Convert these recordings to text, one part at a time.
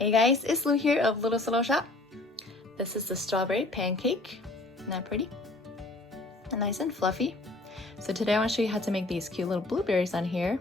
Hey guys, it's Lou here of Luluslittleshop. This is the Strawberry Pancake. Isn't that pretty? And nice and fluffy. So today I want to show you how to make these cute little blueberries on here.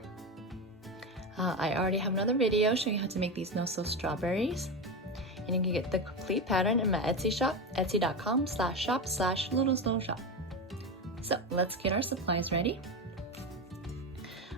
I already have another video showing you how to make these no-sew strawberries. And you can get the complete pattern in my Etsy shop, etsy.com/shop/Luluslittleshop. So let's get our supplies ready.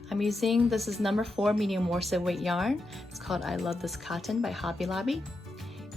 I'm using, this is number 4 medium worsted weight yarn. It's called I Love This Cotton by Hobby Lobby.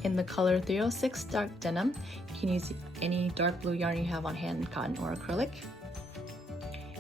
In the color 306 dark denim. You can use any dark blue yarn you have on hand, cotton or acrylic.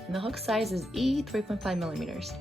And the hook size is E 3.5 millimeters.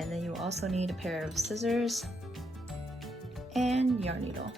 And then you will also need a pair of scissors and yarn needle.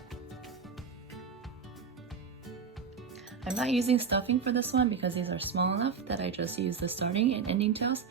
I'm not using stuffing for this one because these are small enough that I just use the starting and ending tails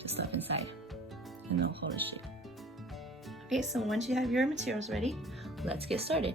to stuff inside, and they'll hold its shape. Okay, so once you have your materials ready, let's get started.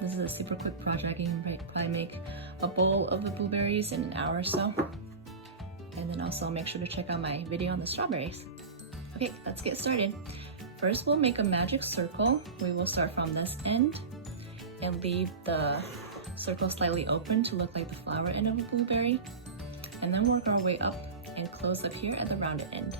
This is a super quick project. You can probably make a bowl of the blueberries in an hour or so. And then also make sure to check out my video on the strawberries. Okay, let's get started. First, we'll make a magic circle. We will start from this end and leave the circle slightly open to look like the flower end of a blueberry. And then work our way up and close up here at the rounded end.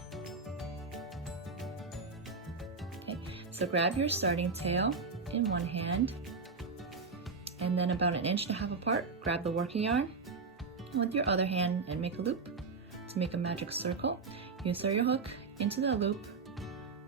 Okay, so grab your starting tail in one hand, and then about 1.5 inches apart, grab the working yarn with your other hand and make a loop. To make a magic circle, you insert your hook into the loop,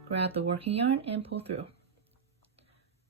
grab the working yarn and pull through.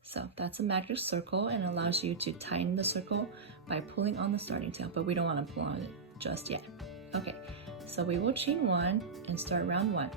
So that's a magic circle and allows you to tighten the circle by pulling on the starting tail, but we don't want to pull on it just yet. Okay, so we will chain 1 and start round 1.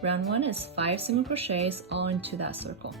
Round 1 is 5 single crochets all into that circle.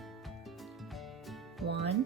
1,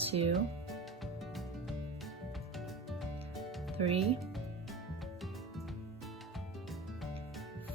2, 3,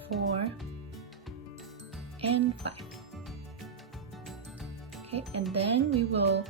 4, and 5. Okay, and then we will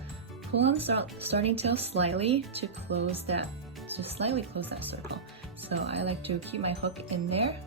pull on the starting tail slightly to close that, just slightly close that circle. So I like to keep my hook in there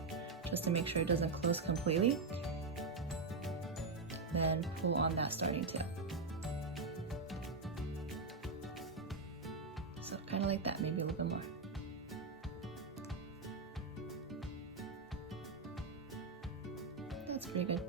just to make sure it doesn't close completely. Then pull on that starting tail. So kind of like that, maybe a little bit more. That's pretty good.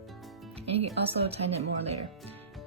And you can also tighten it more later.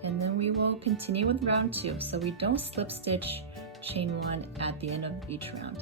And then we will continue with round 2. So we don't slip stitch chain 1 at the end of each round.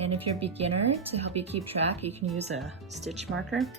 And if you're a beginner, to help you keep track, you can use a stitch marker. Let me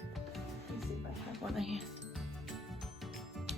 see if I have one on hand.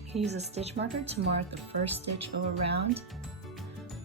You can use a stitch marker to mark the first stitch of a round.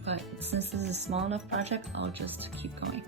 But since this is a small enough project, I'll just keep going.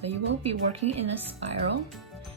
So you will be working in a spiral.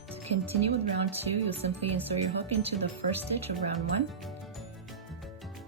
To continue with round 2, you'll simply insert your hook into the first stitch of round 1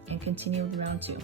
and continue with round 2.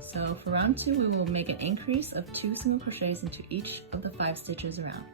So for round 2, we will make an increase of 2 single crochets into each of the 5 stitches around.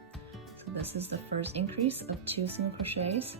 So this is the first increase of 2 single crochets.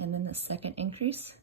And then the second increase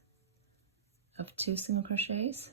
of 2 single crochets.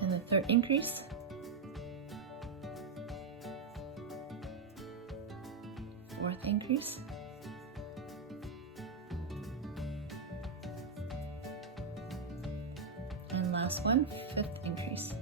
And the third increase. Fourth increase. And last one, 5th increase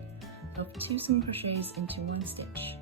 of 2 single crochets into 1 stitch.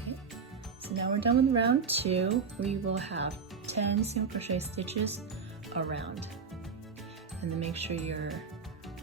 Okay, so now we're done with round 2. We will have 10 single crochet stitches around. And then make sure your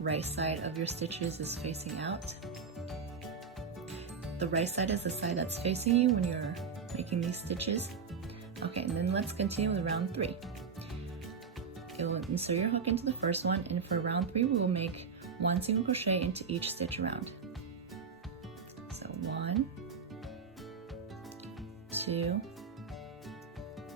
right side of your stitches is facing out. The right side is the side that's facing you when you're making these stitches. Okay, and then let's continue with round 3. You'll insert your hook into the first one, and for round 3, we will make 1 single crochet into each stitch around. So 1, 2,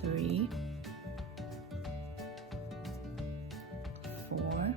3, 4,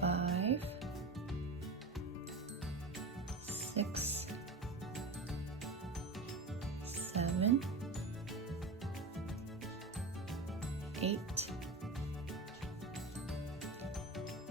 5, 6, 7, 8,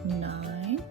9,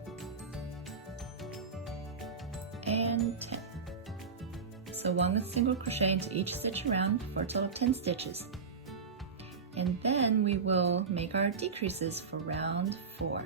and 10. So 1 single crochet into each stitch around for a total of 10 stitches. And then we will make our decreases for round 4.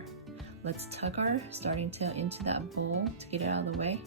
Let's tuck our starting tail into that bowl to get it out of the way,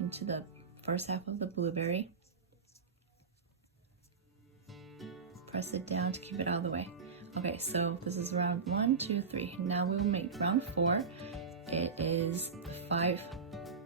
into the first half of the blueberry. Press it down to keep it out of the way. Okay, so this is round 1, 2, 3. Now we will make round 4. It is 5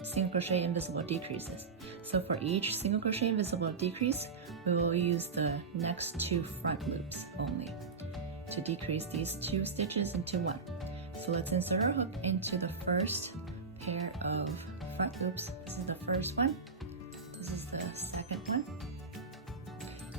single crochet invisible decreases. So for each single crochet invisible decrease, we will use the next 2 front loops only to decrease these 2 stitches into 1. So let's insert our hook into the first pair of front loops. This is the first one. This is the second one.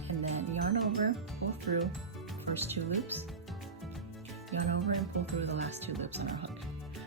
And then yarn over, pull through first 2 loops. Yarn over and pull through the last 2 loops on our hook.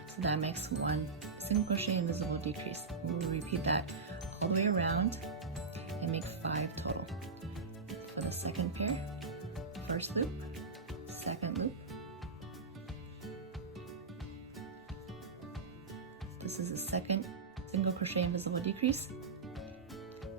So that makes 1 single crochet invisible decrease. We'll repeat that all the way around and make 5 total. For the second pair, first loop, second loop. This is the second single crochet invisible decrease,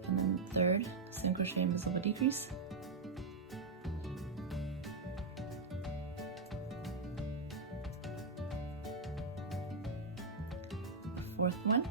and then third single crochet invisible decrease, fourth one,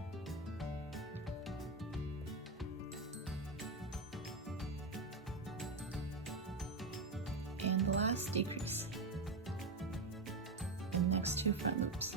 and the last decrease, and the next 2 front loops.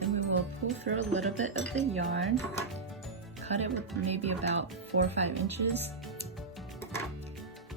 Then we will pull through a little bit of the yarn, cut it with maybe about 4 or 5 inches,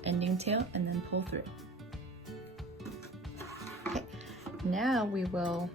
ending tail, and then pull through. Okay, now we will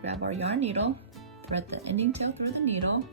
grab our yarn needle, thread the ending tail through the needle,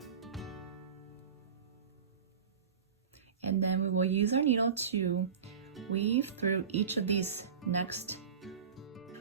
and then we will use our needle to weave through each of these next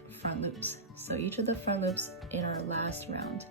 front loops. So each of the front loops in our last round.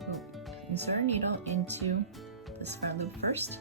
We'll insert our needle into this front loop first,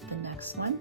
the next one,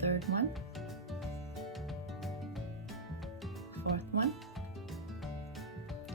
third one, fourth one,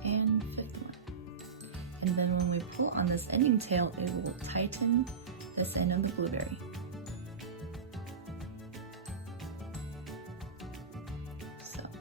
and fifth one. And then when we pull on this ending tail, it will tighten this end of the blueberry.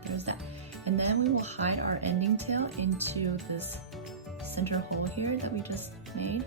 There's that. And then we will hide our ending tail into this center hole here that we just made.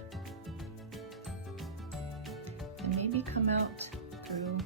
And maybe come out through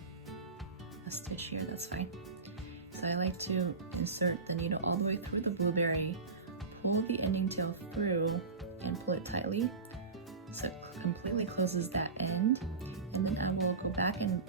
a stitch here, that's fine. So I like to insert the needle all the way through the blueberry, pull the ending tail through and pull it tightly so it completely closes that end. And then I will go back and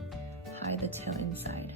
hide the tail inside.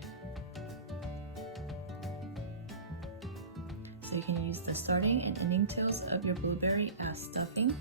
So you can use the starting and ending tails of your blueberry as stuffing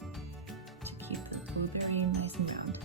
to keep the blueberry nice and round.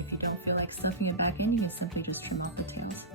If you don't feel like stuffing it back in, you can simply just trim off the tails.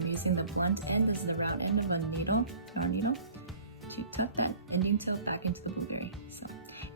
I'm using the blunt end, this is the round end of a needle, yarn needle, to tuck that ending tail back into the blueberry.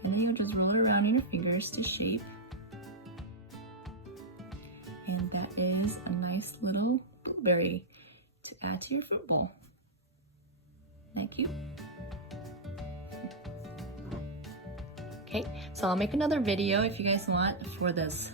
And then you'll just roll it around in your fingers to shape. And that is a nice little blueberry to add to your fruit bowl. Isn't that cute? Okay, so I'll make another video if you guys want for this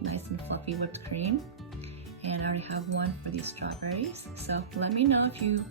nice and fluffy whipped cream. And I already have one for these strawberries. So let me know if you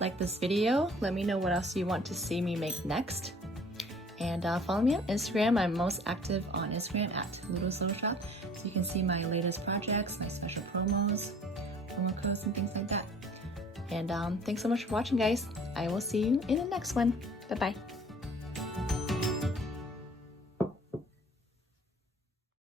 like this video. Let me know what else you want to see me make next. And follow me on Instagram. I'm most active on Instagram at Luluslittleshop, so you can see my latest projects, my special promos, promo codes, and things like that. And thanks so much for watching, guys. I will see you in the next one. Bye-bye.